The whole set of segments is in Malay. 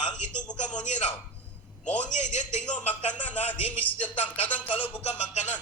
datang itu bukan monyet tau. Monyet dia tengok makanan dia mesti datang. Kadang kalau bukan makanan,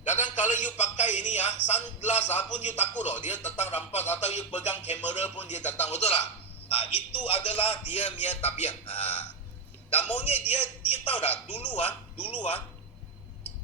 kadang kalau you pakai ini sunglass pun you takut tau. Dia datang rampas, atau you pegang kamera pun dia datang, betul tak? Itu adalah dia punya tabiat. Dan monyet dia tahu dah dulu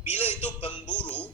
bila itu pemburu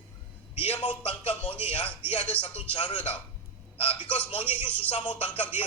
dia mau tangkap monyet dia ada satu cara tau. Because monyet you susah mau tangkap dia.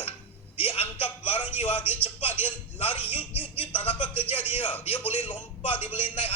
Dia angkat barang you dia cepat, dia lari, you tak dapat kejar dia. Dia boleh lompat, dia boleh naik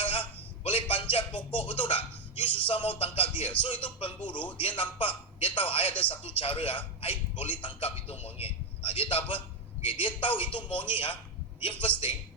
boleh panjat pokok, betul tak? You susah mau tangkap dia. So itu pemburu dia nampak, dia tahu I ada satu cara I boleh tangkap itu monyet. Dia tahu apa? Okay, dia tahu itu monyet dia first thing,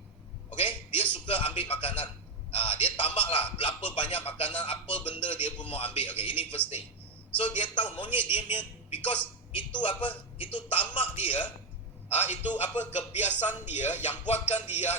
okay, dia suka ambil makanan. Dia tamak lah, berapa banyak makanan, apa benda dia pun mau ambil. Okay, ini first thing. So dia tahu monyet dia because itu itu tamak dia, itu kebiasaan dia yang buatkan dia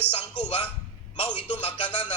sanggup mau itu makanan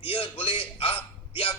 dia boleh biar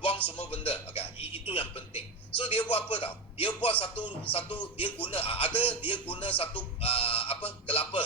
buang semua benda. Okay, itu yang penting. So dia buat apa tau? Dia buat satu dia guna satu kelapa.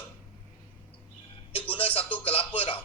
Dia guna satu kelapa tau.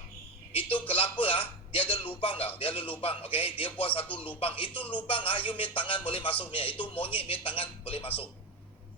Itu kelapa dia ada lubang tau. Dia ada lubang, okey. Dia buat satu lubang. Itu lubang you punya tangan boleh masuk punya. Itu monyet punya tangan boleh masuk.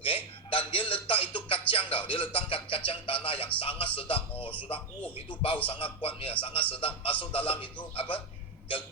Okey. Dan dia letak itu kacang tau. Dia letak kacang tanah yang sangat sedap. Sudah itu bau sangat kuat punya, sangat sedap masuk dalam itu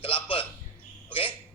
kelapa. Okey.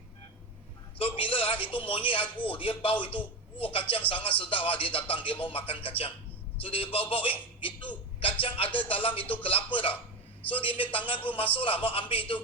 So bila itu monyet dia bau itu kacang sangat sedap dia datang, dia mau makan kacang. So dia bau itu kacang ada dalam itu kelapa tau. So dia punya tangan pun masuk lah, mau ambil itu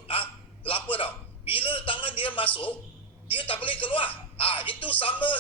kelapa tau. Bila tangan dia masuk, dia tak boleh keluar. Itu sama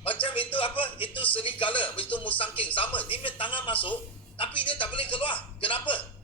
macam itu itu serigala, itu musangking sama. Dia punya tangan masuk tapi dia tak boleh keluar. Kenapa?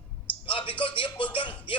Because dia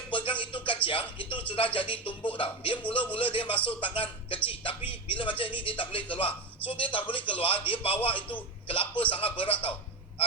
pegang itu kacang, itu sudah jadi tumbuk tau. Dia mula-mula dia masuk tangan kecil, tapi bila macam ni dia tak boleh keluar. So dia tak boleh keluar, dia bawa itu kelapa sangat berat tau.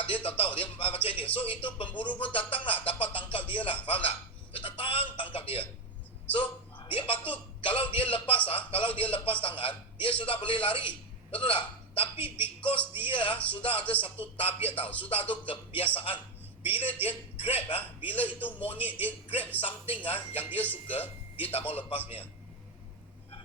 Dia tak tahu dia macam ni. So itu pemburu pun datang lah, dapat tangkap dia lah. Faham tak? Dia datang tangkap dia. So dia patut kalau dia lepas tangan, dia sudah boleh lari. Betul tak? Tapi because dia sudah ada satu tabiat tau, sudah ada kebiasaan. Bila dia grab bila itu monyet dia grab something yang dia suka, dia tak mau lepas punya.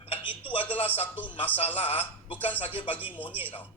Dan itu adalah satu masalah bukan saja bagi monyet tau.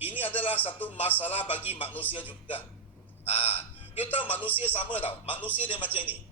Ini adalah satu masalah bagi manusia juga. You tahu manusia sama tau. Manusia dia macam ni.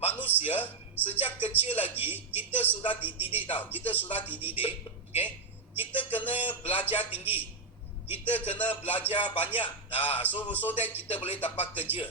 Manusia sejak kecil lagi kita sudah dididik tau. Kita sudah dididik, okay? Kita kena belajar tinggi. Kita kena belajar banyak. So that kita boleh dapat kerja.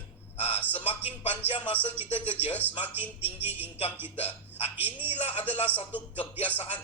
Semakin panjang masa kita kerja, semakin tinggi income kita. Inilah adalah satu kebiasaan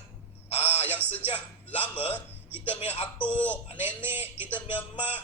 yang sejak lama kita punya atuk, nenek, kita punya mak,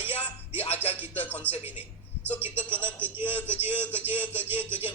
ayah, dia ajar kita konsep ini. So kita kena kerja,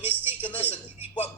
mesti kena sendiri buat,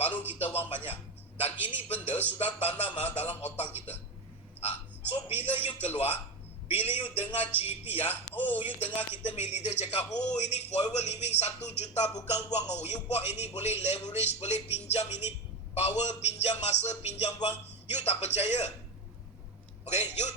baru kita wang banyak. Dan ini benda sudah tanam dalam otak kita. So bila you keluar, bila you dengar GP you dengar kita punya leader cakap, ini forever living 1 juta bukan wang. You buat ini boleh leverage, boleh pinjam ini power, pinjam masa, pinjam wang. You tak percaya. Okay, you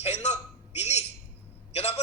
cannot believe. Kenapa?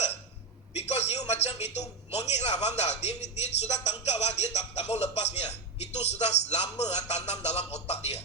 Because you macam itu monyet lah, faham tak? Dia sudah tangkap dia tak mau lepas punya. Itu sudah lama tanam dalam otak dia.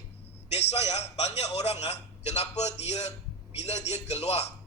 That's why banyak orang kenapa dia bila dia keluar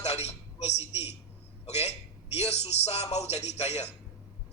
dari university, okay, dia susah mau jadi kaya.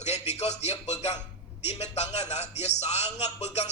Okay, because dia pegang, dia punya tangan dia sangat pegang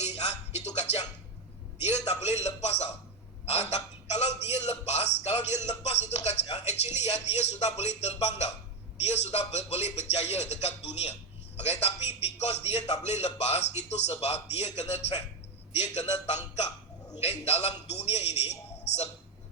itu kacang. Dia tak boleh lepas tau. Tapi kalau dia lepas itu kacang, actually dia sudah boleh terbang tau. Dia sudah boleh berjaya dekat dunia. Okay, tapi because dia tak boleh lepas, itu sebab dia kena trap. Dia kena tangkap. Okay, dalam dunia ini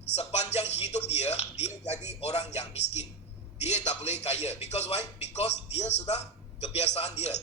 sepanjang hidup dia jadi orang yang miskin. Dia tak boleh kaya. Because why? Because dia sudah kebiasaan dia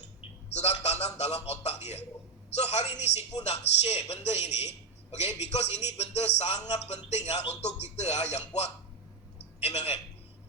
sudah tanam dalam otak dia. So hari ini Sifu nak share benda ini. Okay, because ini benda sangat penting untuk kita yang buat MLM.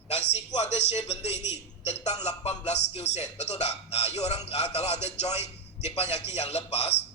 Dan Sifu ada share benda ini tentang 18 skill set. Betul tak? You orang kalau ada join Teppanyaki yang lepas,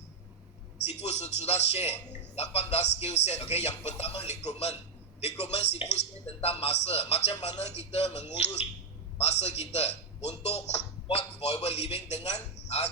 Sifu sudah share 18 skill set. Okay, yang pertama recruitment. Rekrutmen Sifu sini tentang masa. Macam mana kita mengurus masa kita untuk buat forever living dengan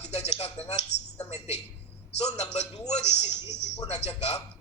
kita cakap dengan systematic. So number 2 di sini Sifu nak cakap,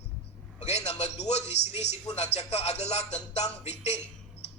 okay, number 2 di sini Sifu nak cakap adalah tentang retain.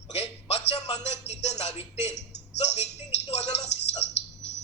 Okay, macam mana kita nak retain. So retain itu adalah sistem.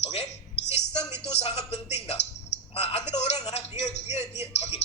Okay, sistem itu sangat penting dah. Ada orang dia okay,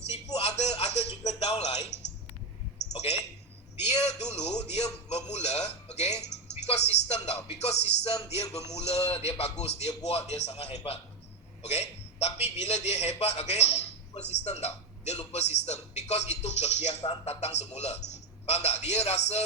Sifu ada juga downline. Okay, dia dulu dia bermula, okay, because system dia bermula, dia bagus, dia buat, dia sangat hebat. Okay, tapi bila dia hebat, okay, dia lupa sistem because itu kebiasaan datang semula. Faham tak? Dia rasa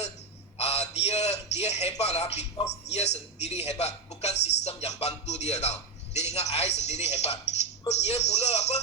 dia hebat lah because dia sendiri hebat, bukan sistem yang bantu dia tau. Dia ingat I sendiri hebat. So dia mula apa?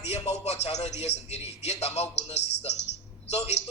Dia mau buat cara dia sendiri. Dia tak mau guna sistem. So itu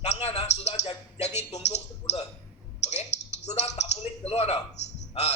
tangan sudah jadi tumbuk semula. Okay? Sudah tak boleh keluar dah.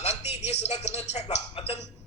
Nanti dia sudah kena trap lah.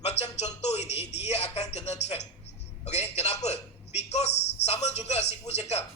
Macam contoh ini, dia akan kena trap. Okay? Kenapa? Because sama juga Sifu cakap.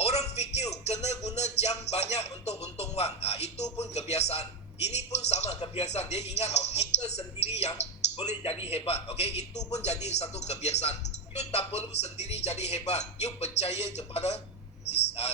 Orang fikir kena guna jam banyak untuk untung wang. Itu pun kebiasaan. Ini pun sama kebiasaan. Dia ingat kita sendiri yang boleh jadi hebat. Okay? Itu pun jadi satu kebiasaan. You tak perlu sendiri jadi hebat. You percaya kepada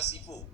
Sifu.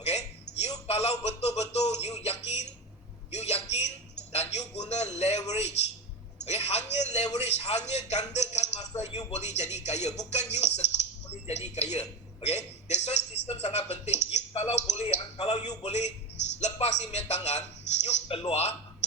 Okay? You kalau betul-betul you yakin dan you guna leverage. Okay? Hanya leverage, hanya gandakan masa you boleh jadi kaya. Bukan you sendiri boleh jadi kaya. Okay? That's why sistem sangat penting. You kalau you boleh lepas ini tangan, you keluar.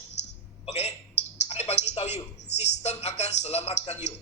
Okay? I bagi tahu you, sistem akan selamatkan you.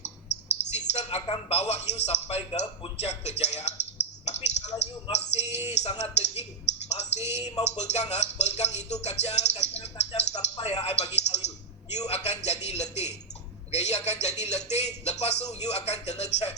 Sistem akan bawa you sampai ke puncak kejayaan. Tapi kalau you masih sangat degil, masih mau pegang itu kacang sampai I bagi tahu you akan jadi letih. Okay, you akan jadi letih. Lepas tu you akan kena trap.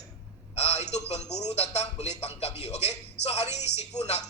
Itu pemburu datang boleh tangkap you. Okay, so hari ini Sifu nak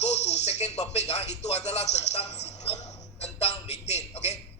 go to second topic. Itu adalah tentang retain. Okay,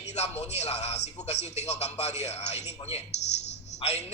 inilah monyet lah. Sifu kasih tengok gambar dia. Ini monyet. I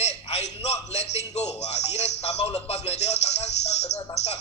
not letting go. Dia tak mau lepas. Dia tengok tangan kena tangkap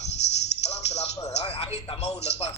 dalam kelapa. I tak mau lepas.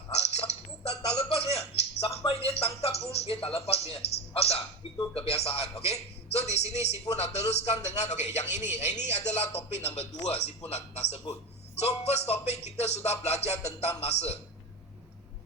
Tak lepas dia. Sampai dia tangkap pun dia tak lepas dia. Faham tak? Itu kebiasaan. Okay. So di sini Sifu nak teruskan dengan yang ini adalah topik number 2 Sifu nak sebut. So first topik kita sudah belajar tentang masa.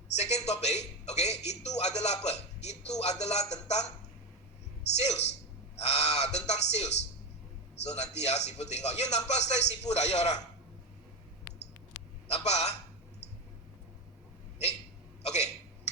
Second topik, itu adalah apa? Itu adalah tentang sales. Tentang sales. So nanti Sifu tengok. You nampak slide Sifu dah ya orang? Nampak? Okay.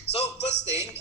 So first thing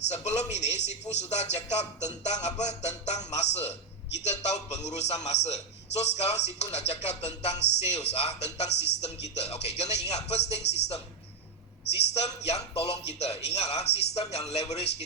sebelum ini Sifu sudah cakap tentang apa? Tentang masa. Kita tahu pengurusan masa. So sekarang Sifu nak cakap tentang sales, tentang sistem kita. Okay, kena ingat first thing sistem. Sistem yang tolong kita. Ingatlah sistem yang leverage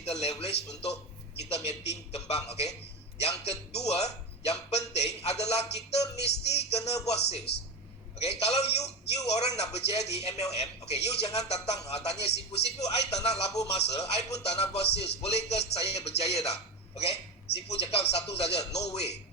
untuk kita punya team kembang. Okay. Yang kedua, yang penting adalah kita mesti kena buat sales. Okay, kalau you orang nak berjaya di MLM, you jangan datang tanya Sifu, I tak nak labur masa, I pun tak nak buat sales. Boleh ke saya berjaya dah? Okay, Sifu cakap satu saja, no way.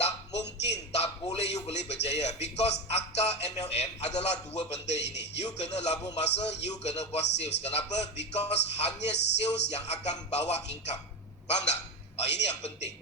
Tak mungkin, tak boleh you boleh berjaya. Because akar MLM adalah dua benda ini. You kena labur masa, you kena buat sales. Kenapa? Because hanya sales yang akan bawa income. Faham tak? Ini yang penting.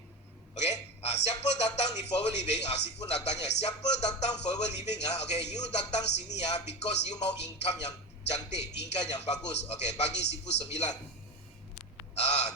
Okay? Siapa datang di Forever Living? Sifu nak tanya, siapa datang Forever Living? You datang sini because you mau income yang cantik, income yang bagus. Okay, bagi Sifu 9.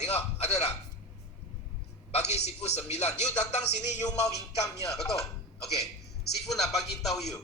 Tengok, ada tak? Bagi Sifu 9. You datang sini, you mau income-nya, betul? Okay, Sifu nak bagi tahu you.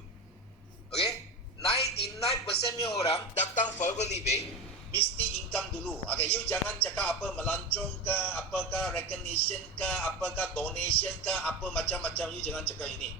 Okay, 99% orang datang Forever Living mesti income dulu. Okay, you jangan cakap apa melancong ke, apakah recognition ke, apakah donation ke, apa macam-macam. You jangan cakap ini.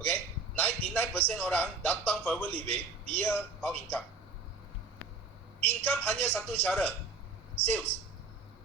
Okay, 99% orang datang Forever Living, dia mau income. Income hanya satu cara, sales.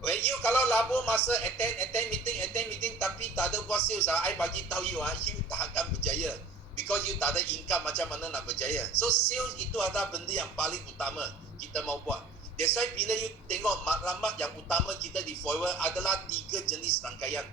Okay, you kalau labur masa attend meeting tapi tak ada buat sales, I bagi tahu you, you tak akan berjaya. Because you tak ada income, macam mana nak berjaya. So sales itu adalah benda yang paling utama kita mau buat. That's why bila you tengok maklumat yang utama kita di Forever adalah 3 jenis rangkaian.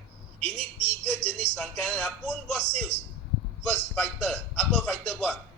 Ini 3 jenis rangkaian pun buat sales. First, fighter. Apa fighter buat?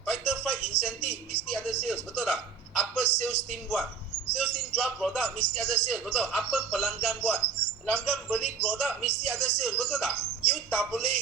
Fighter fight incentive, mesti ada sales, betul tak? Apa sales team buat? Sales team jual produk, mesti ada sales, betul? Apa pelanggan buat? Pelanggan beli produk, mesti ada sales, betul tak? You tak boleh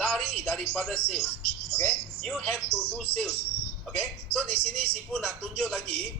lari daripada sales. Okay? You have to do sales. Okay? So di sini Sifu nak tunjuk lagi,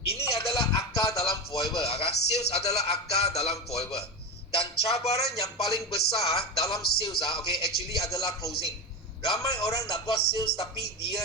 ini adalah akar dalam forever. Sales adalah akar dalam forever. Dan cabaran yang paling besar dalam sales, okay, actually adalah closing. Ramai orang nak buat sales tapi dia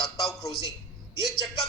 tak tahu closing. Dia cakap,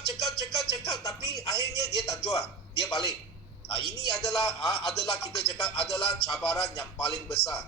tapi akhirnya dia tak jual. Dia balik. Ini adalah kita cakap adalah cabaran yang paling besar.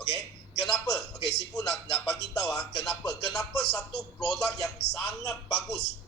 Okay? Kenapa? Okay, Sifu nak bagi tahu kenapa. Kenapa satu produk yang sangat bagus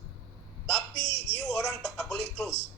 tapi you orang tak boleh close.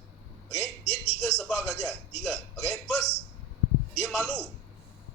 Okay? Dia 3 sebab saja. 3. Okay? First, dia malu.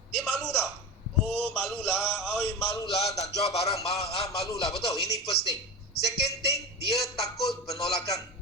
Dia malu tau. Oh, malulah nak jual barang, malulah, betul. Ini first thing. Second thing, dia takut penolakan.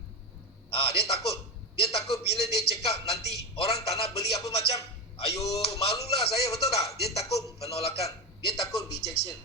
Dia takut bila dia cakap nanti orang tak nak beli apa macam. Ayo, malulah saya, betul tak? Dia takut penolakan. Dia takut rejection.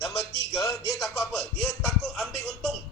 Nombor 3, dia takut apa? Dia takut ambil untung.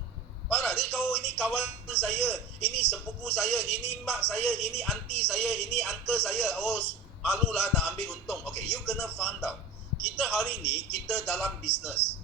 Faham tak? Dia kau ini kawan saya, ini sepupu saya, ini mak saya, ini aunty saya, ini uncle saya. Oh, malulah nak ambil untung. Okay, you kena faham tau. Kita hari ni, kita dalam bisnes.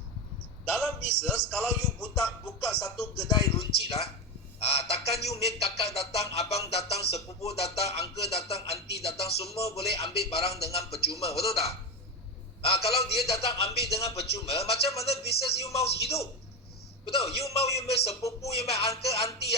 Dalam bisnes, kalau you buka satu kedai runcit lah, takkan you make kakak datang, abang datang, sepupu datang, uncle datang, aunty datang, semua boleh ambil barang dengan percuma, betul tak? Kalau dia datang ambil dengan percuma, macam mana bisnes you mau hidup? Betul, you make sepupu, you make uncle, aunty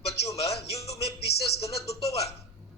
percuma, you make bisnes kena tutup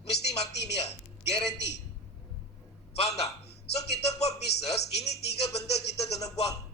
mesti mati punya, guarantee. Faham tak? So kita buat bisnes, ini 3 benda kita kena buang.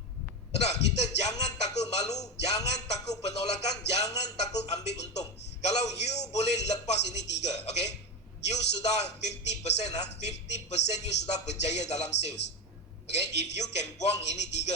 Betul? Kita jangan takut malu, jangan takut penolakan, jangan takut ambil untung. Kalau you boleh lepas ini 3, okay? You sudah 50%, 50% you sudah berjaya dalam sales. Okay? If you can buang ini 3,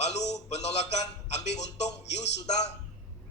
malu, penolakan, ambil untung, you sudah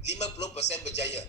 50% berjaya.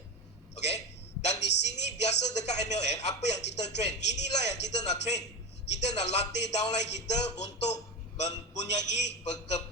Okay? Dan di sini biasa dekat MLM, apa yang kita train? Inilah yang kita nak train. Kita nak latih downline kita untuk mempunyai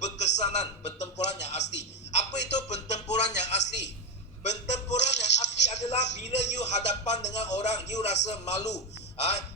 berkesanan pertempuran yang asli. Apa itu pertempuran yang asli? Pertempuran yang asli adalah bila you hadapan dengan orang, you rasa malu.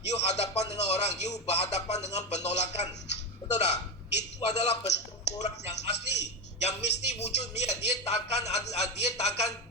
You hadapan dengan orang, you berhadapan dengan penolakan. Betul tak? Itu adalah pertempuran yang asli. Yang mesti wujud dia takkan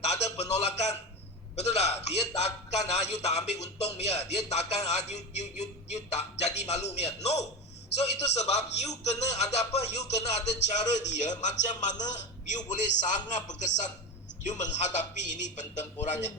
tak ada penolakan. Betul tak? Dia takkan you tak ambil untung dia. Dia takkan you tak jadi malu dia. No. So itu sebab you kena ada apa? You kena ada cara dia macam mana you boleh sangat berkesan. You menghadapi ini pertempuran yang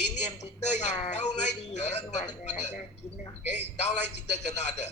ini kita yang downline kita kena ada. Okay, downline kita kena ada.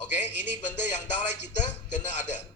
Okay, ini benda yang downline kita kena ada.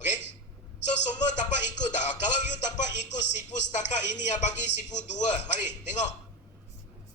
Okay, so semua dapat ikut tak? Kalau you dapat ikut Sifu setakat ini yang bagi Sifu 2, mari tengok.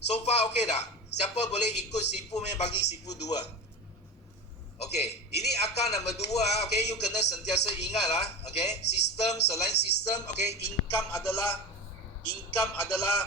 So far okay tak? Siapa boleh ikut Sifu yang bagi Sifu 2? Okay, ini akar nombor 2. Okay, you kena sentiasa ingat lah. Okay, sistem, selain sistem, okay, income adalah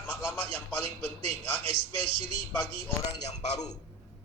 maklumat yang paling penting, especially bagi orang yang baru.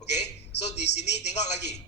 Okay, so di sini tengok lagi.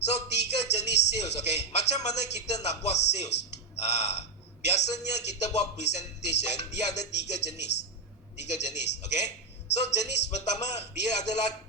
So 3 jenis sales. Okay, macam mana kita nak buat sales? Biasanya kita buat presentation, dia ada 3 jenis. 3 jenis. Okay, so jenis pertama dia adalah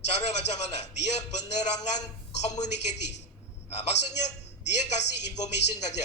cara macam mana? Dia penerangan komunikatif. Maksudnya dia kasih information saja.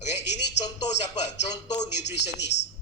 Okay, ini contoh siapa? Contoh nutritionist.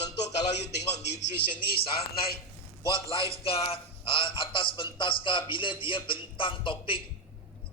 Contoh kalau you tengok nutritionist naik buat live ke atas pentas ke, bila dia bentang topik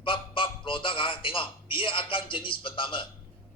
bab produk tengok dia akan jenis pertama.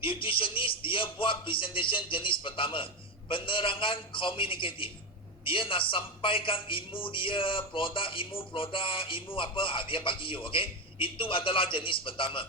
Nutritionist dia buat presentation jenis pertama, penerangan komunikatif. Dia nak sampaikan ilmu dia, ilmu apa dia bagi you. Okay, itu adalah jenis pertama.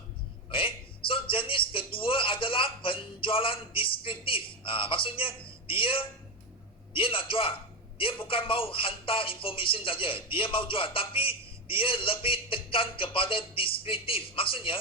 Okay, so jenis kedua adalah penjualan deskriptif. Maksudnya dia nak jual. Dia bukan mau hantar information saja. Dia mau jual, tapi dia lebih tekan kepada deskriptif. Maksudnya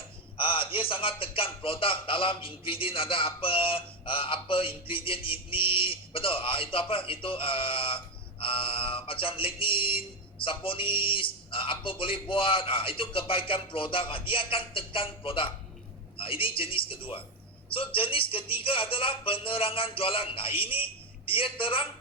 dia sangat tekan produk dalam ingredient ada apa ingredient ini, betul? Itu apa? Itu macam lignin, Saponis, apa boleh buat, itu kebaikan produk, dia akan tekan produk. Ini jenis kedua. So jenis ketiga adalah penerangan jualan. Ini dia terang,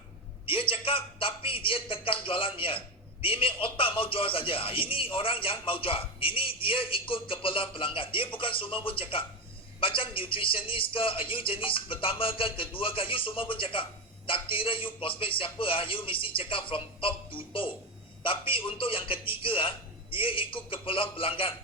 dia cakap tapi dia tekan jualannya. Dia main otak mau jual saja. Ini orang yang mau jual. Ini dia ikut kepala pelanggan. Dia bukan semua pun cakap. Macam nutritionist ke, you jenis pertama ke, kedua ke, you semua pun cakap. Tak kira you prospect siapa, you mesti cakap from top to toe. Tapi untuk yang ketiga, dia ikut kepala pelanggan.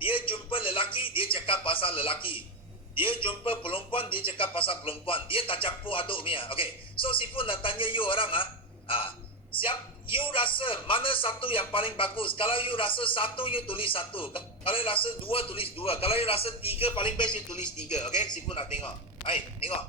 Dia jumpa lelaki, dia cakap pasal lelaki. Dia jumpa perempuan, dia cakap pasal perempuan. Dia tak campur aduk punya. Okay. So Sifu nak tanya you orang you rasa mana satu yang paling bagus? Kalau you rasa satu, you tulis satu. Kalau you rasa dua, tulis dua. Kalau you rasa tiga, paling best you tulis tiga. Okay, Sifu nak tengok. Hai, tengok.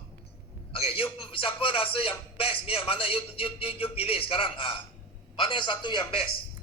Okay, you siapa rasa yang best punya? Mana you pilih sekarang? Mana satu yang best?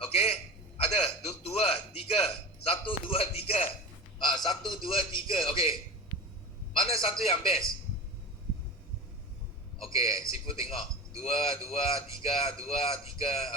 Okay. Ada dua, tiga, satu, dua, tiga, satu, dua, tiga. Okay. Mana satu yang best? Okay, Sifu tengok. Dua, tiga.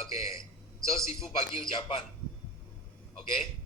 Okay. So Sifu bagi jawapan. Okay.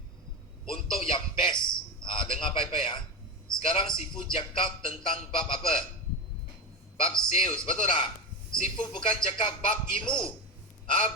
Untuk yang best, dengar baik-baik . Sekarang Sifu cakap tentang bab apa? Bab sales, betul tak? Sifu bukan cakap bab ilmu.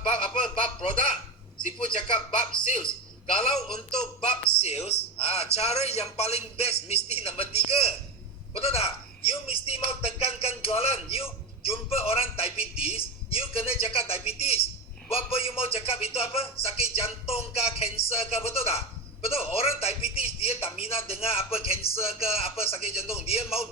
Bab apa? Bab produk. Sifu cakap bab sales. Kalau untuk bab sales, cara yang paling best mesti nombor 3. Betul tak? You mesti mau tekankan jualan. You jumpa orang diabetes, you kena cakap diabetes. Apa you mau cakap itu apa? Sakit jantung ke, kanser ke, betul tak? Betul. Orang diabetes dia tak minat dengar apa kanser ke, apa sakit jantung. Dia mau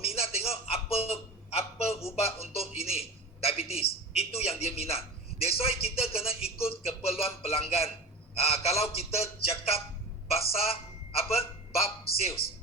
minat tengok apa ubat untuk ini, diabetes. Itu yang dia minat. That's why kita kena ikut keperluan pelanggan. Kalau kita cakap bahasa apa? Bab sales.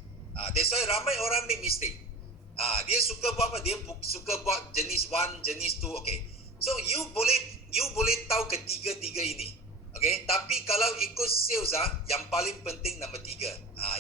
That's why ramai orang make mistake. Dia suka buat apa? Dia suka buat jenis 1, jenis 2. Okay. So you boleh tahu ketiga-tiga ini. Okay. Tapi kalau ikut sales, yang paling penting nombor 3.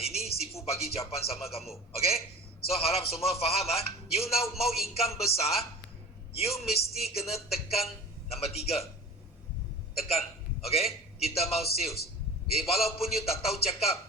Ini Sifu bagi jawapan sama kamu. Okay. So harap semua faham. You now mau income besar, you mesti kena tekan nombor 3. Tekan. Okay. Kita mau sales. Walaupun you tak tahu cakap.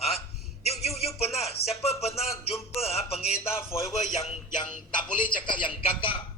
You pernah, siapa pernah jumpa pengedar forever yang tak boleh cakap, yang gagap.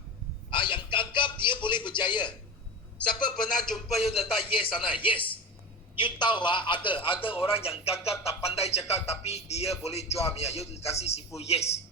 Yang gagap dia boleh berjaya. Siapa pernah jumpa you letak yes sana? Yes. You tahu ada orang yang gagap tak pandai cakap tapi dia boleh jual punya. You kasih Sifu yes.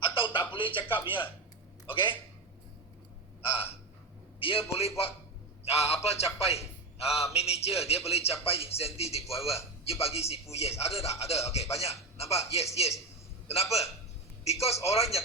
Atau tak boleh cakap punya. Okay. Dia boleh buat capai manager, dia boleh capai insentif di forever. You bagi Sifu yes. Ada tak? Ada. Okay, banyak. Nampak? Yes. Kenapa? Because orang yang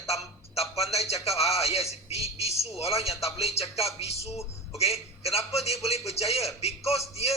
tak pandai cakap, yes, bisu. Orang yang tak boleh cakap bisu. Okay. Kenapa dia boleh berjaya? Because dia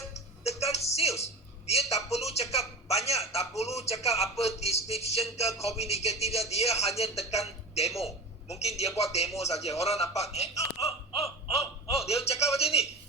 tekan sales. Dia tak perlu cakap banyak, tak perlu cakap apa description ke communicative dia hanya tekan demo. Mungkin dia buat demo saja. Orang nampak, dia cakap macam ni.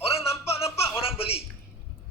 Orang nampak, orang beli.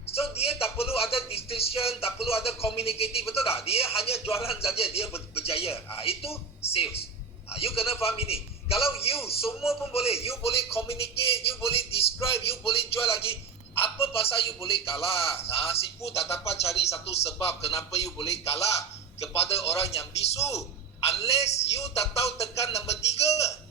So dia tak perlu ada description, tak perlu ada communicative, betul tak? Dia hanya jualan saja, dia berjaya. Itu sales. You kena faham ini. Kalau you semua pun boleh, you boleh communicate, you boleh describe, you boleh jual lagi. Apa pasal you boleh kalah? Sifu tak dapat cari satu sebab kenapa you boleh kalah kepada orang yang bisu. Unless you tak tahu tekan nombor 3.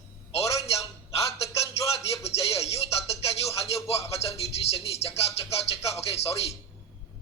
Orang yang tekan jual dia berjaya. You tak tekan, you hanya buat macam nutritionist. Cakap. Okay, sorry.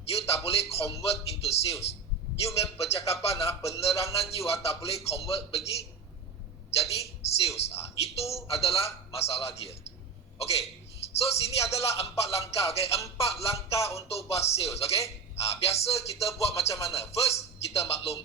You tak boleh convert into sales. You punya percakapan, penerangan you tak boleh convert pergi jadi sales. Itu adalah masalah dia. Okay. So sini adalah 4 langkah. Okay. 4 langkah untuk buat sales. Okay. Biasa kita buat macam mana? First, kita maklum.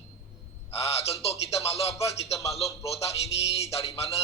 Contoh kita maklum apa? Kita maklum produk ini dari mana,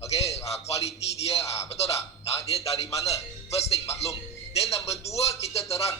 okay, kualiti dia, betul tak? Dia dari mana? First thing, maklum. Then number 2, kita terang.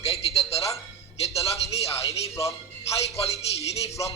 Okay, kita terang ini from high quality, ini from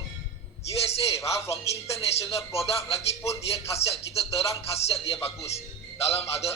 USA, from international product, lagipun dia khasiat, kita terang khasiat dia bagus. Dalam ada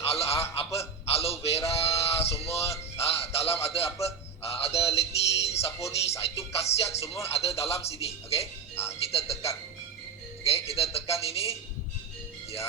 aloe vera semua, dalam ada ada lignin, saponis, itu khasiat semua ada dalam sini. Okay, kita tekan. Okay, kita tekan ini, ya.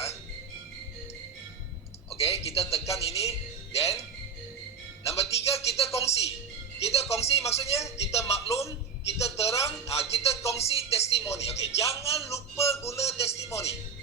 Okay, kita tekan ini. Then nombor 3, kita kongsi. Kita kongsi maksudnya kita maklum, kita terang, kita kongsi testimoni. Okay, jangan lupa guna testimoni.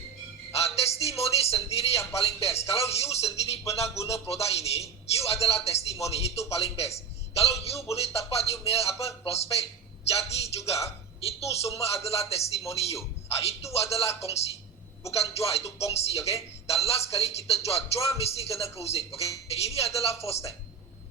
Testimoni sendiri yang paling best. Kalau you sendiri pernah guna produk ini, you adalah testimoni, itu paling best. Kalau you boleh dapat you punya prospek jadi juga, itu semua adalah testimoni you. Itu adalah kongsi. Bukan jual, itu kongsi, okay? Dan last kali kita jual mesti kena closing, okay? Ini adalah 4 step.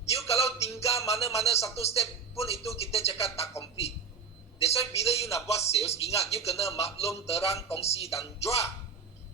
You kalau tinggal mana-mana satu step pun itu kita cakap tak complete. That's why bila you nak buat sales, ingat you kena maklum, terang, kongsi dan jual.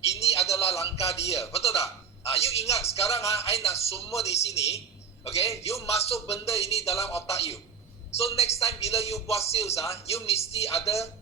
Ini adalah langkah dia, betul tak? You ingat sekarang I nak semua di sini, okay? You masuk benda ini dalam otak you. So next time bila you buat sales, you mesti ada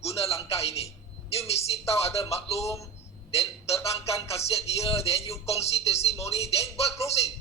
guna langkah ini. You mesti tahu ada maklum, then terangkan khasiat dia, then you kongsi testimoni, then buat closing.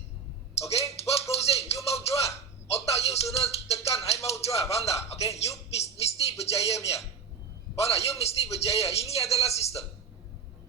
Okay, buat closing. You mau jual, otak you sudah tekan, I mau jual, faham tak? Okay, you mesti berjaya punya. Faham tak? You mesti berjaya. Ini adalah sistem.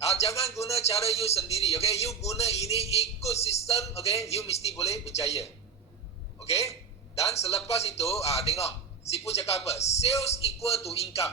Jangan guna cara you sendiri, okay? You guna ini, ikut sistem, okay? You mesti boleh berjaya. Okay? Dan selepas itu, tengok, Sipu cakap apa? Sales equal to income.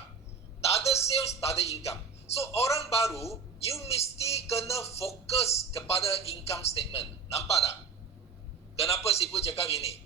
Tak ada sales, tak ada income. So, orang baru, you mesti kena fokus kepada income statement. Nampak tak? Kenapa Sipu cakap ini?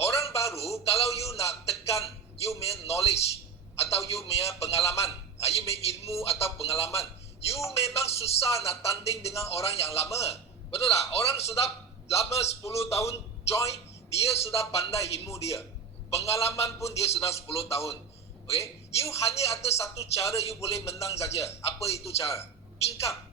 Orang baru, kalau you nak tekan you punya knowledge atau you punya pengalaman, you punya ilmu atau pengalaman, you memang susah nak tanding dengan orang yang lama. Betul tak? Orang sudah lama 10 tahun join, dia sudah pandai ilmu dia. Pengalaman pun dia sudah 10 tahun. Okay? You hanya ada satu cara you boleh menang saja. Apa itu cara? Income.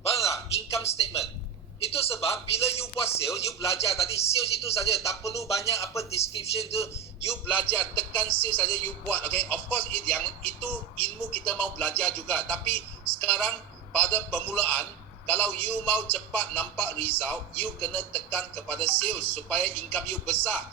Faham tak? Income statement. Itu sebab bila you buat sales, you belajar tadi sales itu saja, tak perlu banyak description tu, you belajar tekan sales saja you buat. Okay, of course yang itu ilmu kita mau belajar juga, tapi sekarang pada permulaan, kalau you mau cepat nampak result, you kena tekan kepada sales supaya income you besar.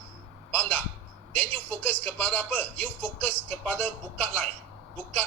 Faham tak? Then you fokus kepada apa? You fokus kepada buka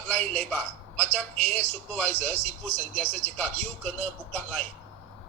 line lebar. Macam AS supervisor, Sipu sentiasa cakap, you kena buka line.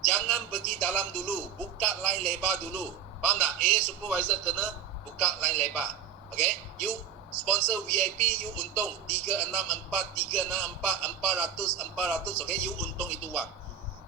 Jangan pergi dalam dulu, buka line lebar dulu. Faham tak? Supervisor kena buka line lebar. Okay? You sponsor VIP, you untung 364, 364, 400, okay? You untung itu wang.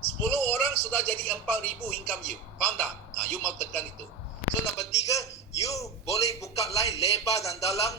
10 orang sudah jadi 4,000 income you. Faham tak? You mau tekan itu. So nombor 3, you boleh buka line lebar dan dalam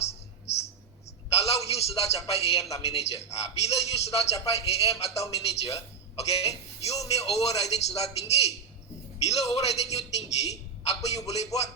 kalau you sudah capai AM dan manager. Bila you sudah capai AM atau manager, okay, you punya overriding sudah tinggi. Bila overriding you tinggi, apa you boleh buat?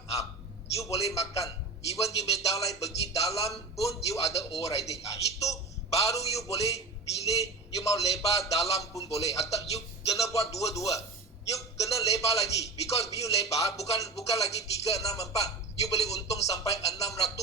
You boleh makan. Even you punya downline pergi dalam pun you ada overriding. Itu baru you boleh pilih, you mau lebar dalam pun boleh. Atau you kena buat dua-dua. You kena lebar lagi. Because you lebar bukan lagi 364. You boleh untung sampai 600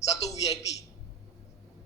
satu VIP.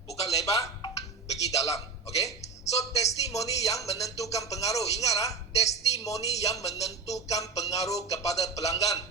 Bukan lebar, pergi dalam. Okay? So, testimoni yang menentukan pengaruh. Ingat testimoni yang menentukan pengaruh kepada pelanggan.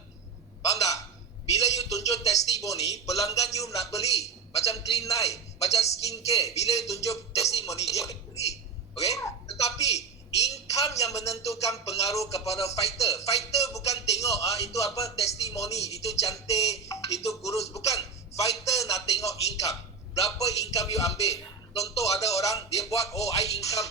Faham tak? Bila you tunjuk testimoni, pelanggan you nak beli. Macam Clean Night, macam skincare. Bila you tunjuk testimoni, dia nak beli. Okay? Tetapi, income yang menentukan pengaruh kepada fighter. Fighter bukan tengok, itu apa, testimoni. Itu cantik, itu kurus. Bukan. Fighter nak tengok income. Berapa income you ambil? Contoh ada orang dia buat I income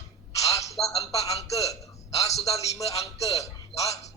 sudah 4 angka, sudah 5 angka.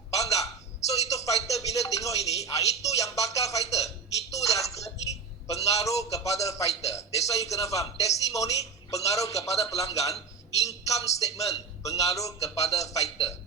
Faham tak? So itu fighter bila tengok ini, itu yang bakar fighter. Itu dah jadi pengaruh kepada fighter. That's why you kena faham. Testimoni pengaruh kepada pelanggan, income statement pengaruh kepada fighter.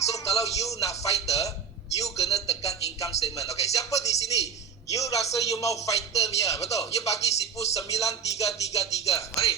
So kalau you nak fighter, you kena tekan income statement. Okay, siapa di sini you rasa you mau fighter punya, betul? You bagi Sipu 9333. Mari.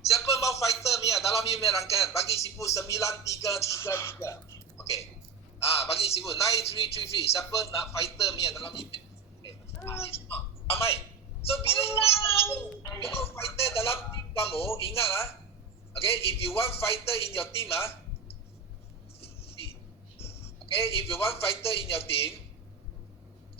Siapa mau fighter punya dalam you punya rangkaian? Bagi Sipu 9333. Okey. Bagi Sipu 9333. Siapa nak fighter punya dalam you punya? Okey. Ramai. So bila you mau fighter dalam team kamu, ingatlah. Okay, if you want fighter in your team, okay, if you want fighter in your team,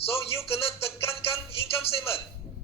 so you kena tekankan income statement.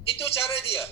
Itu cara dia.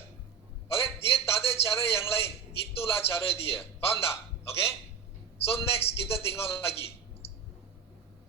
Okay, dia tak ada cara yang lain. Itulah cara dia. Faham tak? Okay. So next kita tengok lagi.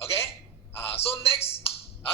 Okay? So next,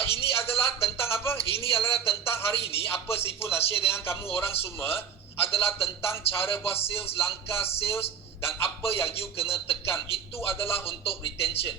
ini adalah tentang apa? Ini adalah tentang hari ini, apa Sifu nak share dengan kamu orang semua adalah tentang cara buat sales, langkah sales dan apa yang you kena tekan. Itu adalah untuk retention.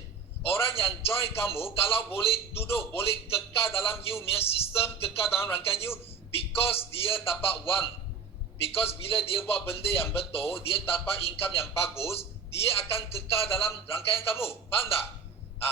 Orang yang join kamu, kalau boleh duduk, boleh kekal dalam you punya sistem, kekal dalam rangkaian you, because dia dapat wang. Because bila dia buat benda yang betul, dia dapat income yang bagus, dia akan kekal dalam rangkaian kamu. Faham tak?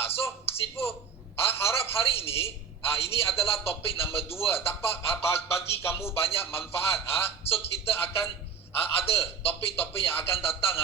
So, Sifu harap hari ini adalah topik nombor 2. Dapat bagi kamu banyak manfaat. So, kita akan ada topik-topik yang akan datang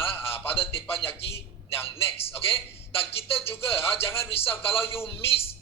pada Tepan Yaki yang next. Okay? Dan kita juga jangan risau kalau you miss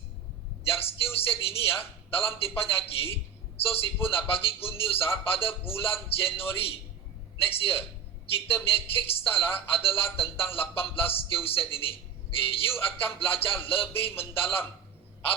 yang skill set ini dalam Tepan Yaki. So Sifu nak bagi good news pada bulan Januari next year, kita punya kickstart adalah tentang 18 skill set ini. Okay, you akan belajar lebih mendalam.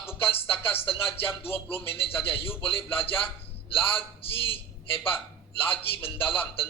Bukan setakat setengah jam 20 minit saja. You boleh belajar lagi hebat, lagi mendalam